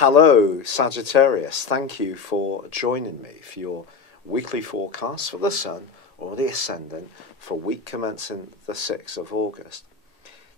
Hello, Sagittarius. Thank you for joining me for your weekly forecast for the Sun or the Ascendant for week commencing the 6th of August.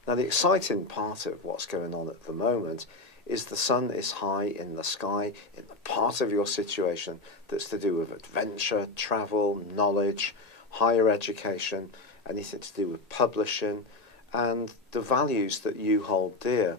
Now, the exciting part of what's going on at the moment is the Sun is high in the sky in the part of your situation that's to do with adventure, travel, knowledge, higher education, anything to do with publishing, and the values that you hold dear.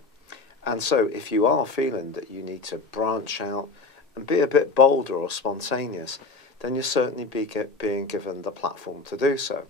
And so if you are feeling that you need to branch out and be a bit bolder or spontaneous, then you're certainly being given the platform to do so.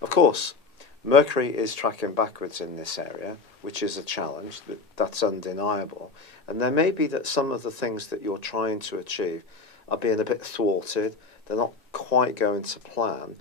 Of course, Mercury is tracking backwards in this area, which is a challenge, that's undeniable. And there may be that some of the things that you're trying to achieve are being a bit thwarted, they're not quite going to plan,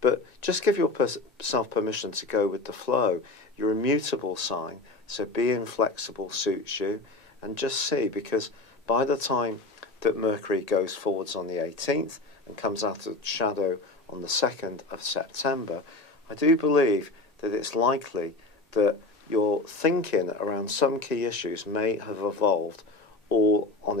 but just give yourself permission to go with the flow. You're a mutable sign, so being flexible suits you, and just see, because by the time that Mercury goes forwards on the 18th and comes out of shadow on the 2nd of September, I do believe that it's likely that your thinking around some key issues may have evolved all on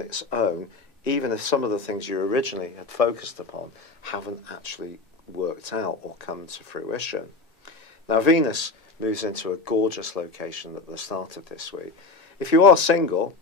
its own, even if some of the things you originally had focused upon haven't actually worked out or come to fruition. Now, Venus moves into a gorgeous location at the start of this week. If you are single,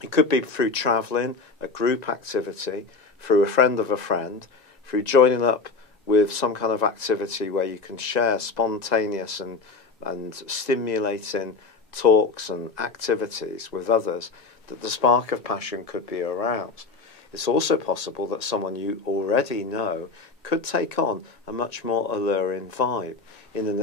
it could be through travelling, a group activity, through a friend of a friend, through joining up with some kind of activity where you can share spontaneous and stimulating talks and activities with others, that the spark of passion could be aroused. It's also possible that someone you already know could take on a much more alluring vibe. In an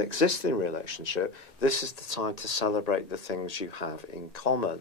existing relationship, this is the time to celebrate the things you have in common.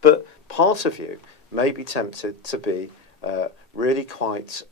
But part of you may be tempted to be really quite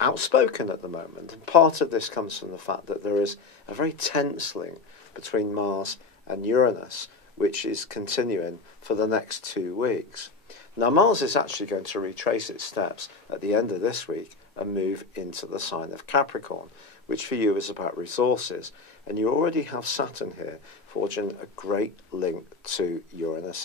outspoken at the moment. And part of this comes from the fact that there is a very tense link between Mars and Uranus, which is continuing for the next 2 weeks. Now, Mars is actually going to retrace its steps at the end of this week and move into the sign of Capricorn, which for you is about resources. And you already have Saturn here, forging a great link to Uranus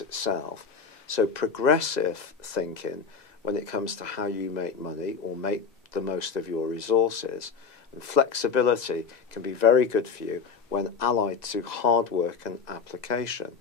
itself. So progressive thinking when it comes to how you make money or make the most of your resources, and flexibility can be very good for you when allied to hard work and application.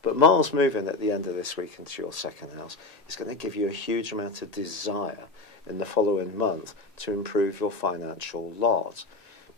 But Mars moving at the end of this week into your second house is going to give you a huge amount of desire in the following month to improve your financial lot.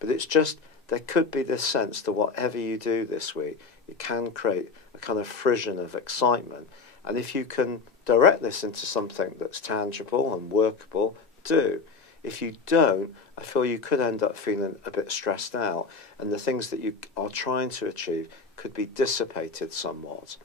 But it's just, there could be this sense that whatever you do this week, it can create a kind of frisson of excitement. And if you can direct this into something that's tangible and workable, do. If you don't, I feel you could end up feeling a bit stressed out, and the things that you are trying to achieve could be dissipated somewhat.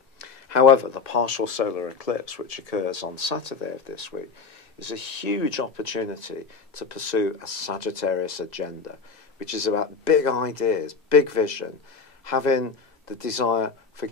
However, the partial solar eclipse, which occurs on Saturday of this week, is a huge opportunity to pursue a Sagittarius agenda, which is about big ideas, big vision, having the desire to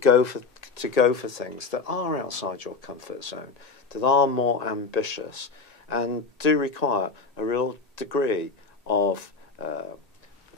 go for things that are outside your comfort zone, that are more ambitious, and do require a real degree of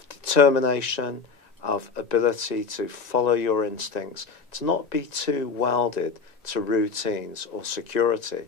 determination, of ability to follow your instincts, to not be too welded to routines or security.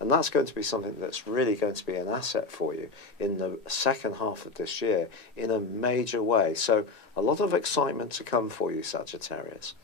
And that's going to be something that's really going to be an asset for you in the second half of this year in a major way. So a lot of excitement to come for you, Sagittarius.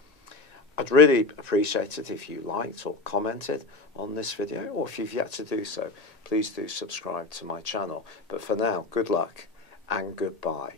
I'd really appreciate it if you liked or commented on this video, or if you've yet to do so, please do subscribe to my channel. But for now, good luck and goodbye.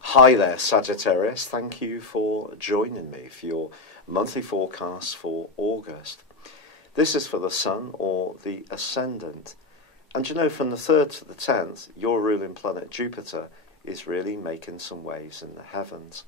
Hi there, Sagittarius. Thank you for joining me for your monthly forecast for August. This is for the Sun or the Ascendant. And you know, from the 3rd to the 10th, your ruling planet Jupiter is really making some waves in the heavens.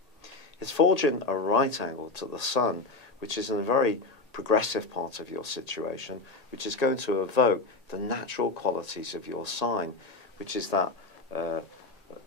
It's forging a right angle to the Sun, which is in a very progressive part of your situation, which is going to evoke the natural qualities of your sign, which is that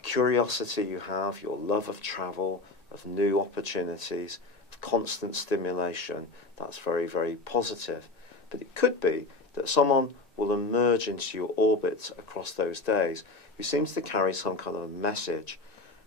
curiosity you have, your love of travel, of new opportunities, of constant stimulation. That's very, very positive. But it could be that someone will emerge into your orbit across those days who seems to carry some kind of a message.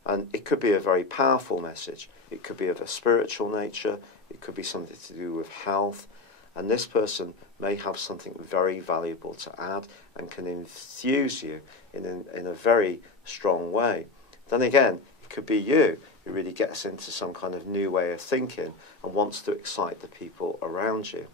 And it could be a very powerful message. It could be of a spiritual nature. It could be something to do with health. And this person may have something very valuable to add and can infuse you in a very strong way. Then again, it could be you who really gets into some kind of new way of thinking and wants to excite the people around you.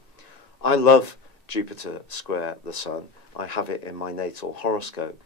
I love Jupiter square the Sun. I have it in my natal horoscope.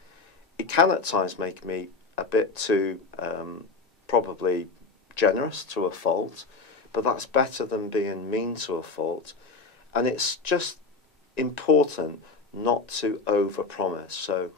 It can at times make me a bit too probably generous to a fault, but that's better than being mean to a fault. And it's just important not to overpromise. So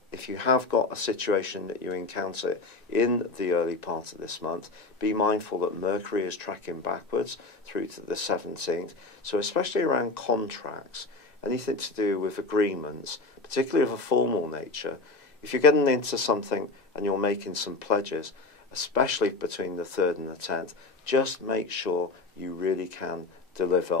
if you have got a situation that you encounter in the early part of this month, be mindful that Mercury is tracking backwards through to the 17th. So especially around contracts, anything to do with agreements, particularly of a formal nature, if you're getting into something and you're making some pledges, especially between the 3rd and the 10th, just make sure you really can deliver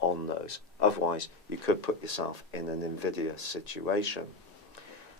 on those. Otherwise, you could put yourself in an invidious situation.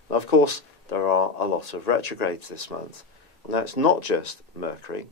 Now, of course, there are a lot of retrogrades this month. And that's not just Mercury,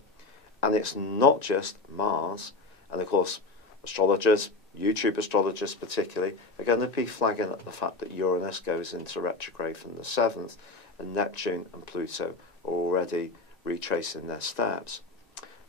and it's not just Mars. And of course, astrologers, YouTube astrologers particularly, are going to be flagging up the fact that Uranus goes into retrograde from the 7th, and Neptune and Pluto are already retracing their steps.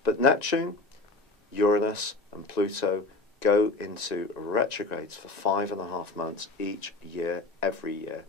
But Neptune, Uranus and Pluto go into retrogrades for 5.5 months each year, every year.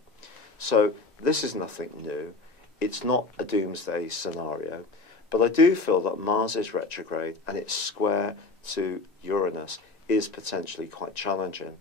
So this is nothing new. It's not a doomsday scenario, but I do feel that Mars is retrograde and its square to Uranus is potentially quite challenging.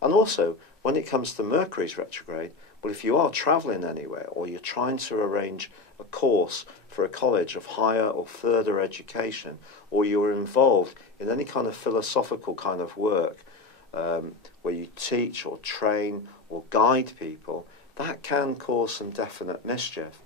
And also, when it comes to Mercury's retrograde, well, if you are travelling anywhere or you're trying to arrange a course for a college of higher or further education, or you're involved in any kind of philosophical kind of work where you teach or train or guide people, that can cause some definite mischief.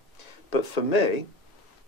But for me,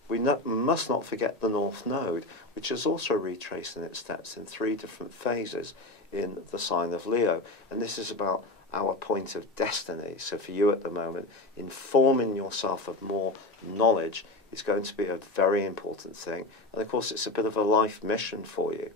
we must not forget the North Node, which is also retracing its steps in 3 different phases in the sign of Leo. And this is about our point of destiny. So for you at the moment, informing yourself of more knowledge is going to be a very important thing. And of course, it's a bit of a life mission for you.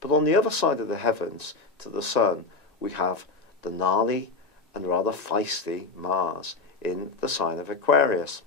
But on the other side of the heavens, to the Sun, we have the gnarly and rather feisty Mars in the sign of Aquarius,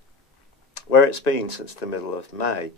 where it's been since the middle of May.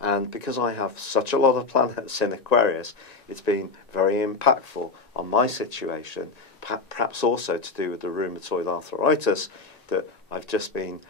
And because I have such a lot of planets in Aquarius, it's been very impactful on my situation, perhaps also to do with the rheumatoid arthritis that I've just been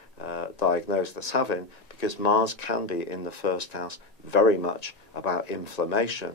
diagnosed as having, because Mars can be in the first house very much about inflammation.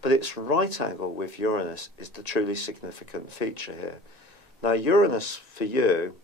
But its right angle with Uranus is the truly significant feature here. Now, Uranus for you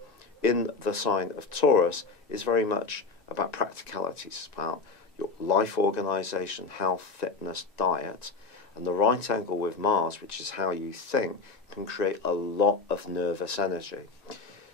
in the sign of Taurus is very much about practicalities, about your life organisation, health, fitness, diet. And the right angle with Mars, which is how you think, can create a lot of nervous energy.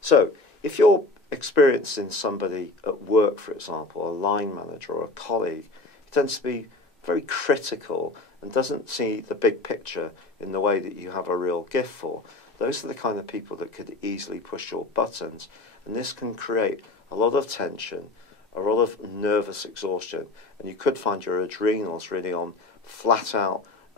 So if you're experiencing somebody at work, for example, a line manager or a colleague, who tends to be very critical and doesn't see the big picture in the way that you have a real gift for, those are the kind of people that could easily push your buttons. And this can create a lot of tension, a lot of nervous exhaustion, and you could find your adrenals really on flat out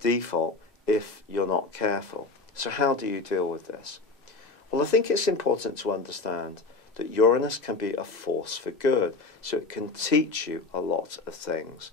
default if you're not careful. So how do you deal with this? Well, I think it's important to understand that Uranus can be a force for good, so it can teach you a lot of things.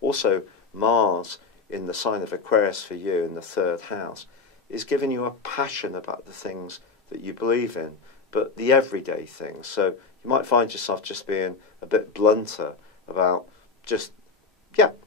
Also, Mars in the sign of Aquarius for you in the 3rd house is giving you a passion about the things that you believe in, but the everyday things. So you might find yourself just being a bit blunter about just,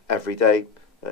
everyday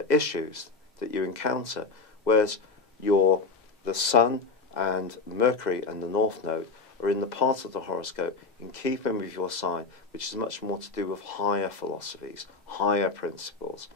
issues that you encounter, whereas the Sun and Mercury and the North Node are in the part of the horoscope in keeping with your sign, which is much more to do with higher philosophies, higher principles.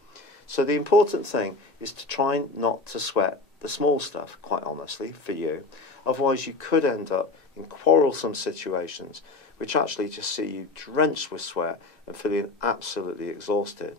So the important thing is to try not to sweat the small stuff, quite honestly, for you. Otherwise, you could end up in quarrelsome situations, which actually just see you drenched with sweat and feeling absolutely exhausted.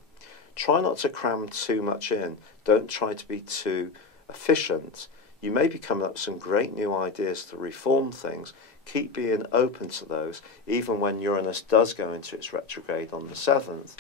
Try not to cram too much in. Don't try to be too efficient. You may be coming up with some great new ideas to reform things. Keep being open to those, even when Uranus does go into its retrograde on the 7th.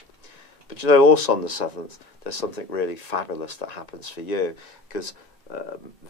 But also on the 7th, there's something really fabulous that happens for you, because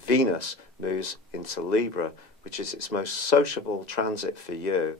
Venus moves into Libra, which is its most sociable transit for you.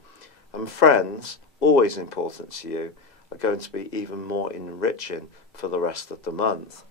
And friends, always important to you, are going to be even more enriching for the rest of the month.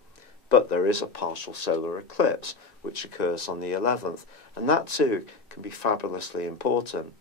But there is a partial solar eclipse, which occurs on the 11th, and that too can be fabulously important.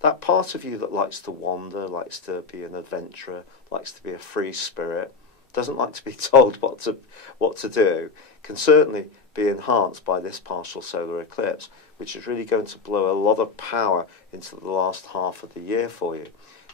That part of you that likes to wander, likes to be an adventurer, likes to be a free spirit, doesn't like to be told what to do, can certainly be enhanced by this partial solar eclipse, which is really going to blow a lot of power into the last half of the year for you.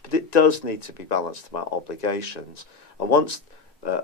But it does need to be balanced about obligations. And once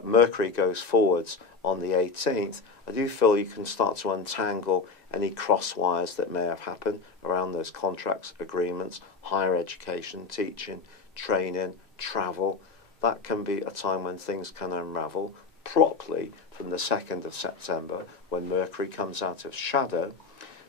Mercury goes forwards on the 18th, I do feel you can start to untangle any cross wires that may have happened around those contracts, agreements, higher education, teaching, training, travel. That can be a time when things can unravel properly from the 2nd of September, when Mercury comes out of shadow.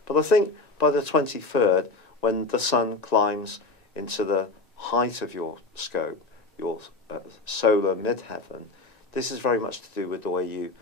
But I think by the 23rd, when the sun climbs into the height of your scope, your solar midheaven, this is very much to do with the way you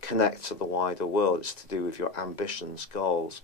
connect to the wider world. It's to do with your ambitions, goals.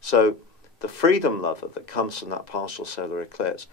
So the freedom lover that comes from that partial solar eclipse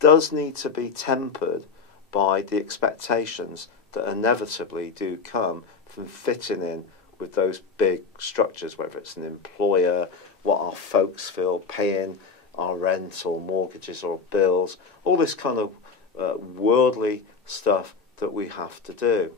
does need to be tempered by the expectations that inevitably do come from fitting in with those big structures, whether it's an employer, what our folks feel, paying our rent or mortgages or bills, all this kind of worldly stuff that we have to do.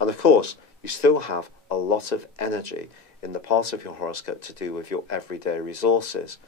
And of course, you still have a lot of energy in the part of your horoscope to do with your everyday resources.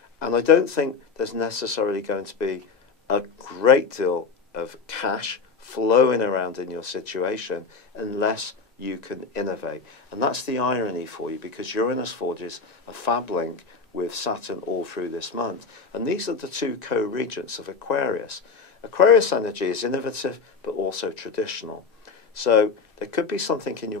And I don't think there's necessarily going to be a great deal of cash flowing around in your situation unless you can innovate. And that's the irony for you, because Uranus forges a fab link with Saturn all through this month. And these are the two co-regents of Aquarius. Aquarius energy is innovative but also traditional. So there could be something in your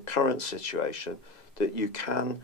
current situation that you can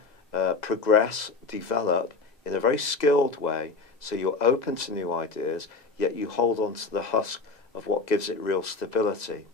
progress, develop in a very skilled way, so you're open to new ideas, yet you hold on to the husk of what gives it real stability.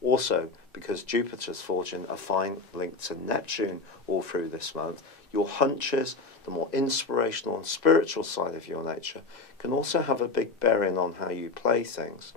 Also, because Jupiter's forging a fine link to Neptune all through this month, your hunches, the more inspirational and spiritual side of your nature, can also have a big bearing on how you play things.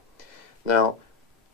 Now,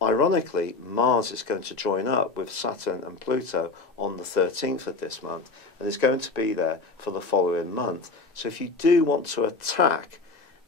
ironically, Mars is going to join up with Saturn and Pluto on the 13th of this month, and is going to be there for the following month. So if you do want to attack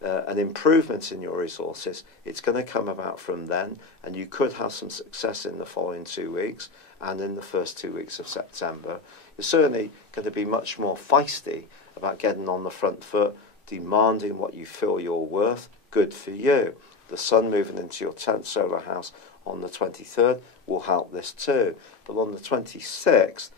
an improvement in your resources, it's going to come about from then, and you could have some success in the following 2 weeks and in the first 2 weeks of September. You're certainly going to be much more feisty about getting on the front foot, demanding what you feel you're worth. Good for you. The sun moving into your 10th solar house on the 23rd will help this too. But on the 26th,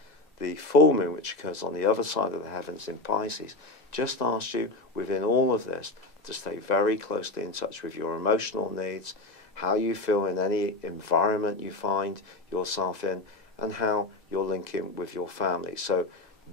the full moon, which occurs on the other side of the heavens in Pisces, just asks you within all of this to stay very closely in touch with your emotional needs, how you feel in any environment you find yourself in, and how you're linking with your family. So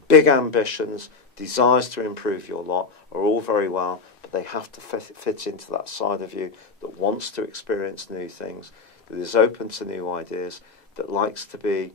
big ambitions, desires to improve your lot are all very well, but they have to fit into that side of you that wants to experience new things, that is open to new ideas, that likes to be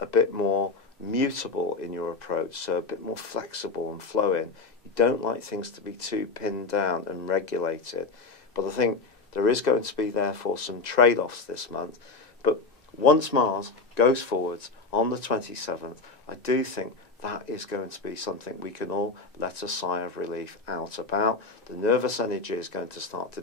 a bit more mutable in your approach, so a bit more flexible and flowing. You don't like things to be too pinned down and regulated. But I think there is going to be, therefore, some trade-offs this month. But once Mars goes forwards on the 27th, I do think that is going to be something we can all let a sigh of relief out about. The nervous energy is going to start to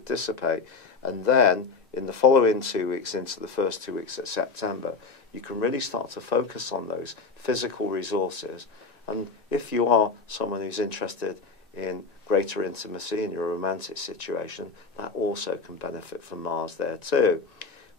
dissipate. And then, in the following 2 weeks, into the first 2 weeks of September, you can really start to focus on those physical resources. And if you are someone who's interested in greater intimacy in your romantic situation, that also can benefit from Mars there too.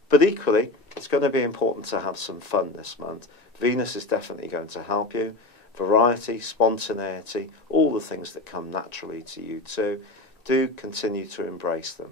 But equally, it's going to be important to have some fun this month. Venus is definitely going to help you. Variety, spontaneity, all the things that come naturally to you too. Do continue to embrace them.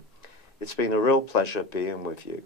It's been a real pleasure being with you.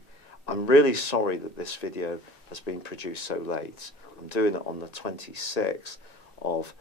I'm really sorry that this video has been produced so late. I'm doing it on the 26th of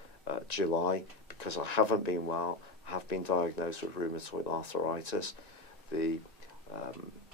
July because I haven't been well. I have been diagnosed with rheumatoid arthritis. The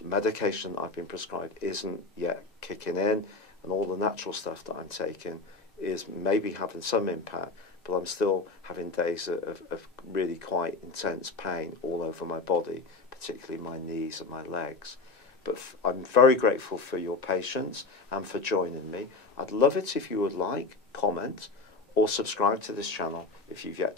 medication I've been prescribed isn't yet kicking in, and all the natural stuff that I'm taking is maybe having some impact, but I'm still having days of really quite intense pain all over my body, particularly my knees and my legs. But I'm very grateful for your patience and for joining me. I'd love it if you would like, comment, or subscribe to this channel if you've yet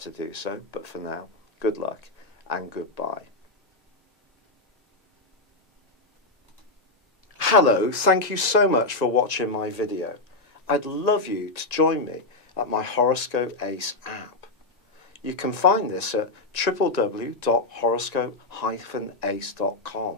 to do so. But for now, good luck and goodbye. Hello, thank you so much for watching my video. I'd love you to join me at my Horoscope Ace app. You can find this at www.horoscope-ace.com.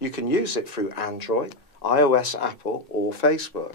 You can use it through Android, iOS, Apple, or Facebook.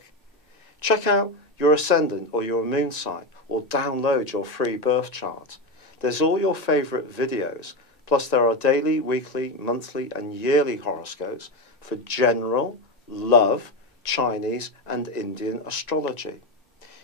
Check out your ascendant or your moon sign, or download your free birth chart. There's all your favourite videos, plus there are daily, weekly, monthly and yearly horoscopes for general, love, Chinese and Indian astrology.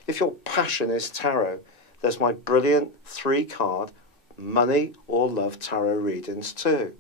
If your passion is tarot, there's my brilliant 3-card money or love tarot readings too.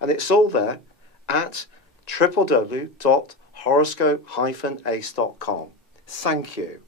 And it's all there at www.horoscope-ace.com. Thank you.